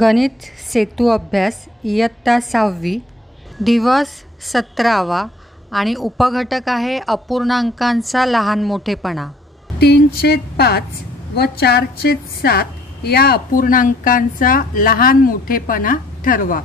गणित सेतू अभ्यास इयत्ता 6वी दिवस 17वा आणि उपघटक आहे अपूर्णांकांचा लहान मोठेपणा। 3/5 व 4/7 या अपूर्णांकांचा लहान मोठेपणा ठरवा।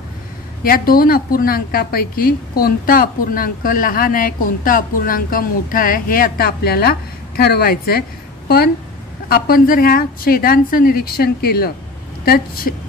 या दोन अपूर्णांकापैकी कोणता अपूर्णांक लहान आहे कोणता अपूर्णांक मोठा आहे हे आता आपल्याला ठरवायचं आहे। पण आपण जर ह्या छेदांचं निरीक्षण केलं तर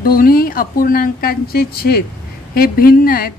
दोन्ही अपूर्णांकांचे छेद हे भिन्न आहेत।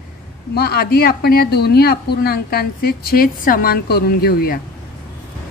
मग आधी आपण या दोन्ही अपूर्णांकांचे छेद समान करून घेऊया।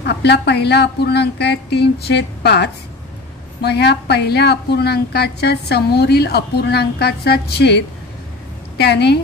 आपला पहिला अपूर्णांक आहे 3/5। मग ह्या पहिल्या अपूर्णांकाच्या समोरील अपूर्णांकाचा छेद त्याने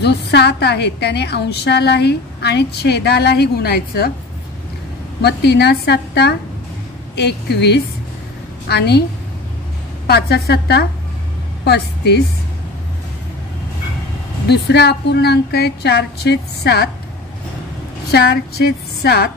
जो 7 आहे त्याने अंशालाही आणि छेदालाही गुणायचं। मग 3×7 21 आणि 5×7 35। दुसरा अपूर्णांक आहे 4/7। 4/7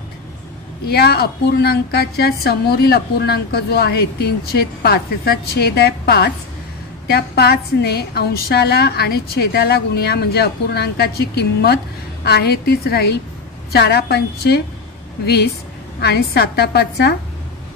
या अपूर्णांकाच्या समोरील अपूर्णांक जो आहे 3/5 याचा छेद आहे 5। त्या 5 ने अंशाला आणि छेदाला गुणूया म्हणजे अपूर्णांकाची किंमत आहे तीच राहील। 4×5 20 आणि 7×5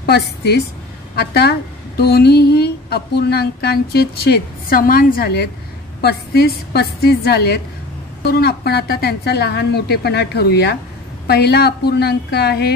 35। आता दोन्हीही अपूर्णांकांचे छेद समान झालेत, 35-35 झालेत। करून आपण आता त्यांचा लहान मोठेपणा ठरवूया। पहिला अपूर्णांक आहे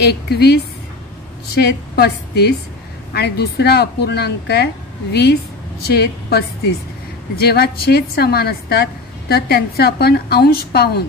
21/35 आणि दुसरा अपूर्णांक आहे 20/35। जेव्हा छेद समान असतात तर त्यांचा आपण अंश पाहून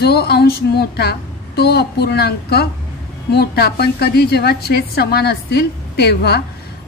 जो अंश मोठा तो अपूर्णांक मोठा, पण कधी जेव्हा छेद समान असतील तेव्हा।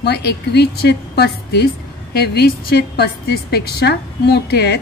मग 21/35 हे 20/35 पेक्षा मोठे आहेत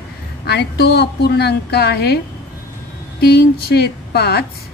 आणि तो अपूर्णांक आहे 3/5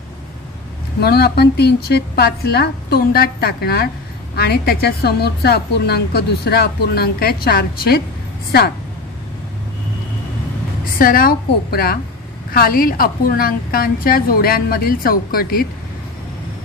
म्हणून आपण 3/5 ला तोंडात टाकणार आणि त्याच्या समोरचा अपूर्णांक दुसरा अपूर्णांक आहे 4/7। सराव कोपरा खालील अपूर्णांकांच्या जोड्यांमधील चौकटीत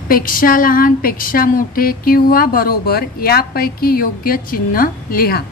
पेक्षा लहान पेक्षा मोठे किंवा बरोबर यापैकी योग्य चिन्ह लिहा।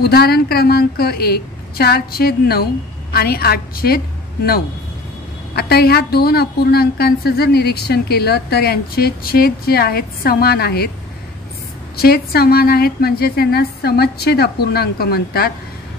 उदाहरण क्रमांक 1 4/9 आणि 8/9। आता ह्या दोन अपूर्णांकांचं जर निरीक्षण केलं तर यांचे छेद जे आहेत समान आहेत। छेद समान आहेत म्हणजे त्यांना समच्छेद अपूर्णांक म्हणतात।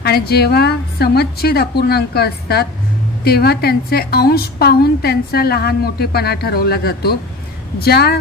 आणि जेव्हा समच्छेद अपूर्णांक असतात तेव्हा त्यांचे अंश पाहून त्यांचा लहान मोठेपणा ठरवला जातो। ज्या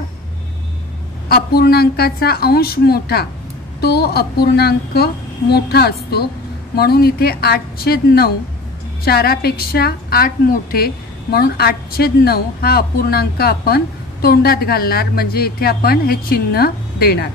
अपूर्णांकाचा अंश मोठा तो अपूर्णांक मोठा असतो, म्हणून इथे 8/9 4पेक्षा 8 मोठे म्हणून 8/9 हा अपूर्णांक आपण तोंडात घालणार म्हणजे इथे आपण हे चिन्ह देणार।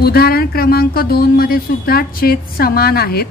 उदाहरण क्रमांक 2 मध्ये सुद्धा छेद समान आहेत।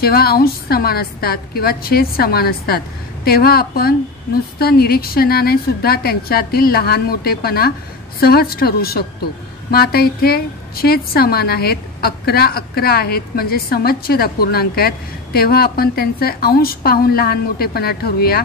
जेव्हा अंश समान असतात किंवा छेद समान असतात तेव्हा आपण नुसतं निरीक्षणाने सुद्धा त्यांच्यातील लहान मोठेपणा सहज ठरवू शकतो। मग आता इथे छेद समान आहेत, 11-11 आहेत म्हणजे समच्छेद अपूर्णांक आहेत, तेव्हा आपण त्यांचे अंश पाहून लहान मोठेपणा ठरवूया।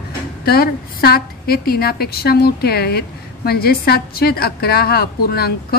तर 7 हे 3पेक्षा मोठे आहेत म्हणजे 7/11 हा अपूर्णांक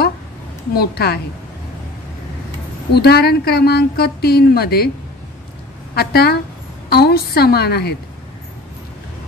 मोठा आहे। उदाहरण क्रमांक 3 मध्ये आता अंश समान आहेत।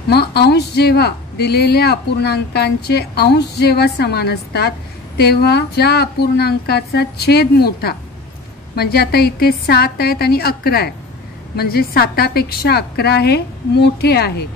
मग अंश जेव्हा दिलेल्या अपूर्णांकांचे अंश जेव्हा समान असतात तेव्हा ज्या अपूर्णांकाचा छेद मोठा म्हणजे आता इथे 7 आहेत आणि 11 आहे म्हणजे 7पेक्षा 11 हे मोठे आहे,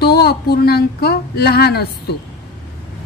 तो अपूर्णांक लहान असतो।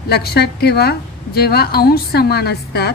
लक्षात ठेवा, जेव्हा अंश समान असतात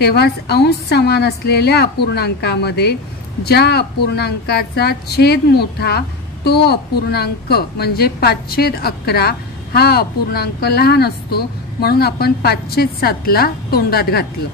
तेव्हा अंश समान असलेल्या अपूर्णांकामध्ये ज्या अपूर्णांकाचा छेद मोठा तो अपूर्णांक म्हणजे 5/11 हा अपूर्णांक लहान असतो, म्हणून आपण 5/7 ला तोंडात घातलं।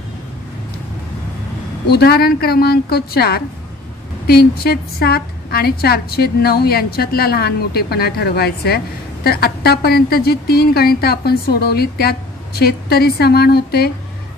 उदाहरण क्रमांक 4 3/7 आणि 4/9 यांच्यातला लहान मोठेपणा ठरवायचा आहे। तर आतापर्यंत जी 3 गणितं आपण सोडवली त्यात छेद तरी समान होते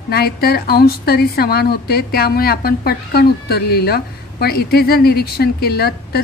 नाहीतर अंश तरी समान होते, त्यामुळे आपण पटकन उत्तर लिहिलं। पण इथे जर निरीक्षण केलं तर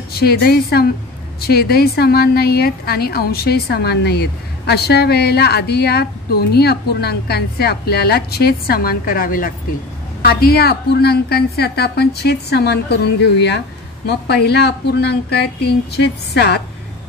छेदही समान नाही आहेत आणि अंशही समान नाही आहेत। अशा वेळेला आधी या दोन्ही अपूर्णांकांचे आपल्याला छेद समान करावे लागतील। आधी या अपूर्णांकांचे आता आपण छेद समान करून घेऊया। मग पहिला अपूर्णांक आहे 3/7,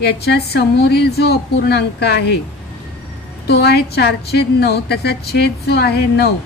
याच्या समोरील जो अपूर्णांक आहे तो आहे 4/9, त्याचा छेद जो आहे 9,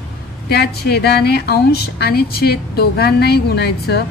त्या छेदाने अंश आणि छेद दोघांनाही गुणायचं।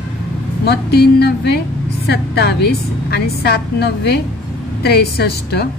मग 3×9 27 आणि 7×9 63।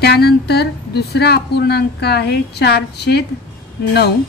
त्यानंतर दुसरा अपूर्णांक आहे 4/9,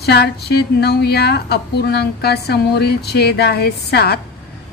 4/9 या अपूर्णांकासमोरील छेद आहे 7,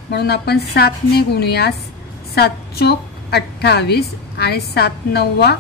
म्हणून आपण 7 ने गुणूया। 7×4 28 आणि 7×9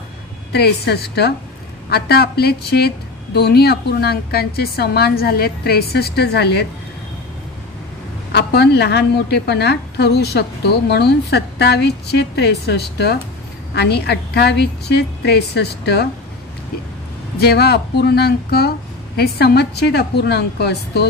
63। आता आपले छेद दोन्ही अपूर्णांकांचे समान झालेत, 63 झालेत। आपण लहान मोठेपणा ठरवू शकतो, म्हणून 27/63 आणि 28/63 जेव्हा अपूर्णांक हे समच्छेद अपूर्णांक असतो,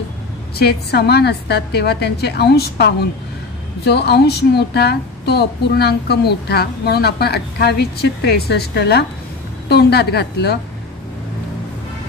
छेद समान असतात, तेव्हा त्यांचे अंश पाहून जो अंश मोठा तो अपूर्णांक मोठा, म्हणून आपण 28/63 तोंडात घातलं।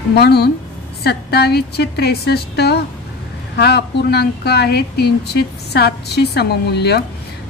म्हणून 27/63 हा अपूर्णांक आहे 3/7 सममूल्य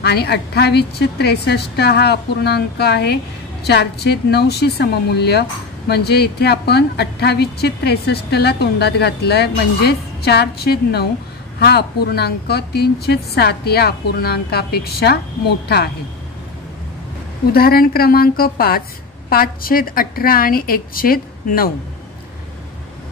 आणि 28/63 हा अपूर्णांक आहे 4/9 सममूल्य। म्हणजे इथे आपण 28/63 तोंडात घातलंय, म्हणजे 4/9 हा अपूर्णांक 3/7 या अपूर्णांकापेक्षा मोठा आहे। उदाहरण क्रमांक 5, 5/18 आणि 1/9।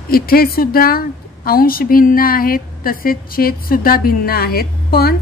इथे सुद्धा अंश भिन्न आहेत, तसेच छेद सुद्धा भिन्न आहेत, पण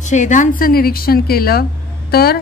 छेदांचं निरीक्षण केलं तर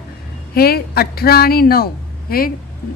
हे 18 आणि 9 हे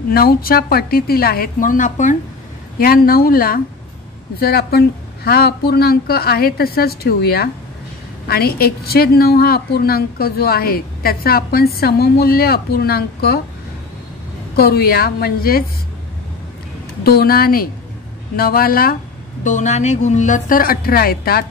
9च्या पटीतील आहेत, म्हणून आपण या 9ला जर आपण हा अपूर्णांक आहे तसाच ठेवूया आणि 1/9 हा अपूर्णांक जो आहे त्याचा आपण सममूल्य अपूर्णांक करूया। म्हणजेच 2ने 9ला 2ने गुणलं तर 18 येतात,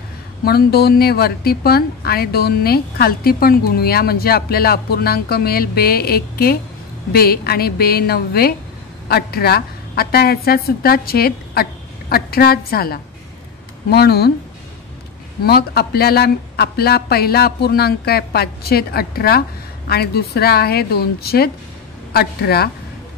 म्हणून 2 ने वरती पण आणि 2 ने खालती पण गुणूया, म्हणजे आपल्याला अपूर्णांक मिळेल 2×1 2 आणि 2×9 18। आता ह्याचा सुद्धा छेद 18 झाला, म्हणून मग आपल्याला आपला पहिला अपूर्णांक आहे 5/18 आणि दुसरा आहे 2/18।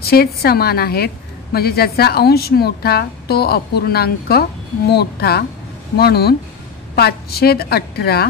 छेद समान आहेत, म्हणजे ज्याचा अंश मोठा तो अपूर्णांक मोठा, म्हणून 5/18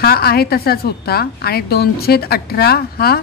हा आहे तसाच होता आणि 2/18 हा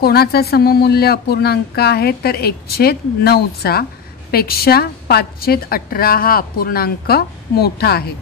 कोणाचा सममूल्य अपूर्णांक आहे तर 1/9 पेक्षा 5/18 हा अपूर्णांक मोठा आहे।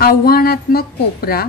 आव्हानात्मक कोपरा,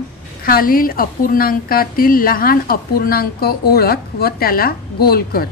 खालील अपूर्णांकातील लहान अपूर्णांक ओळख व त्याला गोल कर।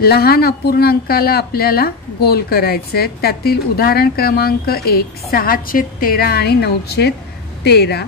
लहान अपूर्णांकाला आपल्याला गोल करायचंय। त्यातील उदाहरण क्रमांक 1 6/13 आणि 9/13।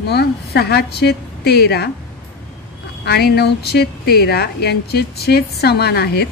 मग 6/13 आणि 9/13 यांचे छेद समान आहेत।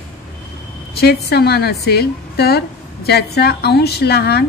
छेद समान असेल तर ज्याचा अंश लहान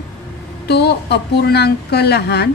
तो अपूर्णांक लहान,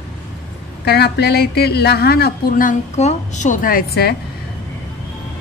कारण आपल्याला इथे लहान अपूर्णांक शोधायचा आहे,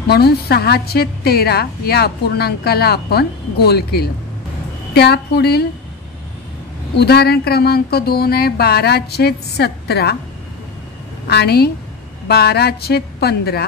म्हणून 6/13 या अपूर्णांकाला आपण गोल केलं। त्यापुढील उदाहरण क्रमांक 2 आहे 12/17 आणि 12/15।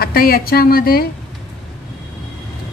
आता याच्यामध्ये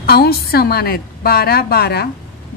अंश समान आहेत, 12-12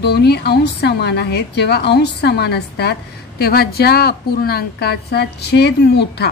दोन्ही अंश समान आहेत। जेव्हा अंश समान असतात तेव्हा ज्या अपूर्णांकाचा छेद मोठा,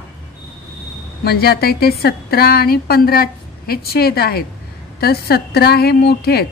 म्हणजे आता इथे 17 आणि 15 हे छेद आहेत, तर 17 हे मोठे आहेत,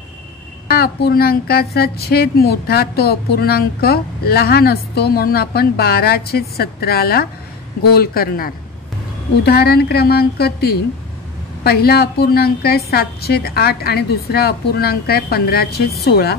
त्या अपूर्णांकाचा छेद मोठा तो अपूर्णांक लहान असतो, म्हणून आपण 12/17 गोल करणार। उदाहरण क्रमांक 3, पहिला अपूर्णांक आहे 7/8 आणि दुसरा अपूर्णांक आहे 15/16।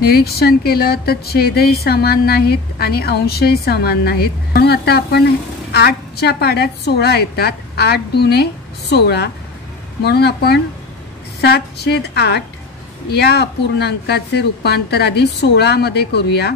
निरीक्षण केलं तर छेदही समान नाहीत आणि अंशही समान नाहीत, म्हणून आता आपण 8च्या पाड्यात 16 येतात, 8 दुने 16, म्हणून आपण 7/8 या अपूर्णांकाचे रूपांतर आधी 16 मध्ये करूया,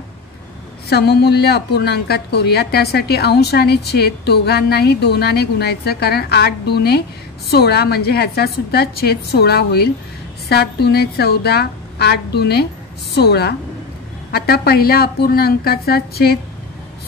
सममूल्य अपूर्णांकात करूया। त्यासाठी अंश आणि छेद दोघांनाही 2ने गुणायचं, कारण 8 दुने 16 म्हणजे ह्याचा सुद्धा छेद 16 होईल। 7 दुने 14, 8 दुने 16। आता पहिल्या अपूर्णांकाचा छेद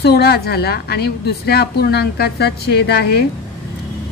16 झाला आणि दुसऱ्या अपूर्णांकाचा छेद आहे,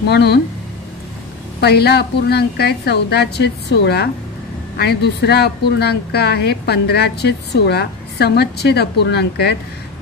म्हणून पहिला अपूर्णांक आहे 14/16 आणि दुसरा अपूर्णांक आहे 15/16. समच्छेद अपूर्णांक आहेत.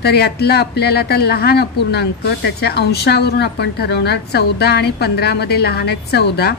तर यातला आपल्याला आता लहान अपूर्णांक त्याच्या अंशावरून आपण ठरवणार. 14 आणि 15 मध्ये लहान आहेत 14,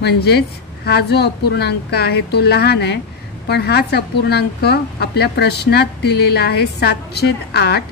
म्हणजेच हा जो अपूर्णांक आहे तो लहान आहे. पण हाच अपूर्णांक आपल्या प्रश्नात दिलेला आहे 7/8,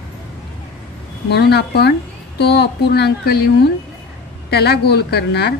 म्हणून आपण तो अपूर्णांक लिहून त्याला गोल करणार.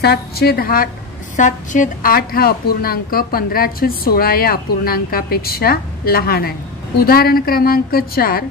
7/8 हा अपूर्णांक 15/16 या अपूर्णांकापेक्षा लहान आहे. उदाहरण क्रमांक 4,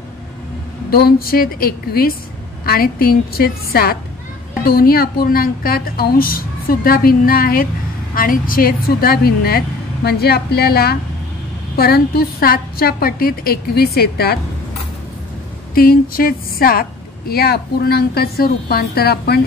2/21 आणि 3/7. दोन्ही अपूर्णांकात अंश सुद्धा भिन्न आहेत आणि छेद सुद्धा भिन्न आहेत, म्हणजे आपल्याला परंतु 7च्या पटीत 21 येतात. 3/7 या अपूर्णांकाचं रूपांतर आपण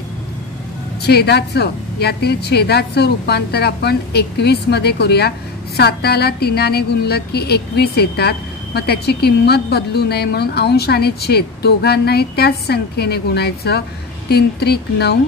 यातील छेदाचं रूपांतर आपण 21 मध्ये करूया. 7ला 3ने गुणलं की 21 येतात. मग त्याची किंमत बदलू नये म्हणून अंश आणि छेद दोघांनाही त्याच संख्येने गुणायचं. 3×9,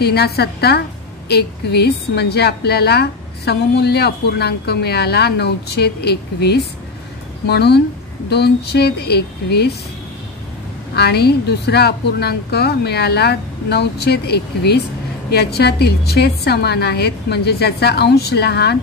3×7 21, म्हणजे आपल्याला सममूल्य अपूर्णांक मिळाला 9/21. म्हणून 2/21 आणि दुसरा अपूर्णांक मिळाला 9/21. याच्यातील छेद समान आहेत, म्हणजे ज्याचा अंश लहान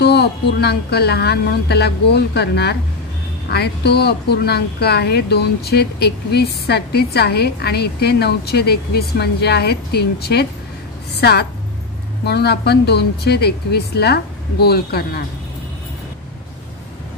तो अपूर्णांक लहान म्हणून त्याला गोल करणार. आणि तो अपूर्णांक आहे 2/21 साठीच आहे आणि इथे 9/21 म्हणजे आहे 3/7, म्हणून आपण 2/21 ला गोल करणार.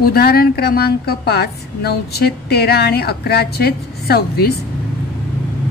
उदाहरण क्रमांक 5, 9/13 आणि 11/26.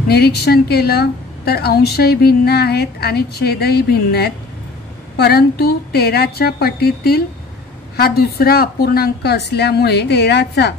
निरीक्षण केलं तर अंशही भिन्न आहेत आणि छेदही भिन्न आहेत, परंतु 13च्या पटीतील हा दुसरा अपूर्णांक असल्यामुळे 13चा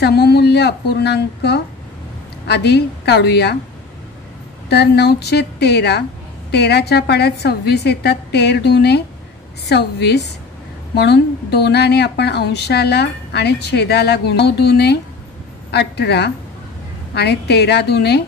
सममूल्य अपूर्णांक आधी काढूया. तर 9/13, 13च्या पाड्यात 26 येतात. 13×2 26, म्हणून 2ने आपण अंशाला आणि छेदाला गुण. 9×2 18 आणि 13×2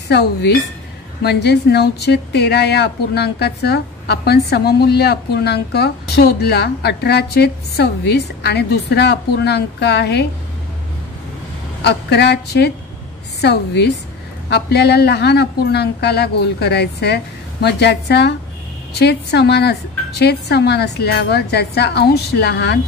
26, म्हणजेच 9/13 या अपूर्णांकाचं आपण सममूल्य अपूर्णांक शोधला 18/26 आणि दुसरा अपूर्णांक आहे 11/26. आपल्याला लहान अपूर्णांकाला गोल करायचं आहे. मग ज्याचा छेद समान असल्यावर ज्याचा अंश लहान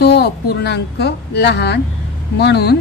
तो अपूर्णांक लहान, म्हणून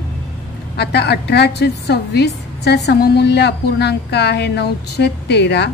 आता 18/26चा सममूल्य अपूर्णांक आहे 9/13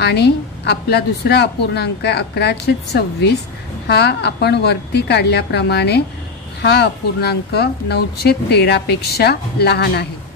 आणि आपला दुसरा अपूर्णांक आहे 11/26. हा आपण वरती काढल्याप्रमाणे हा अपूर्णांक 9/13 पेक्षा लहान आहे.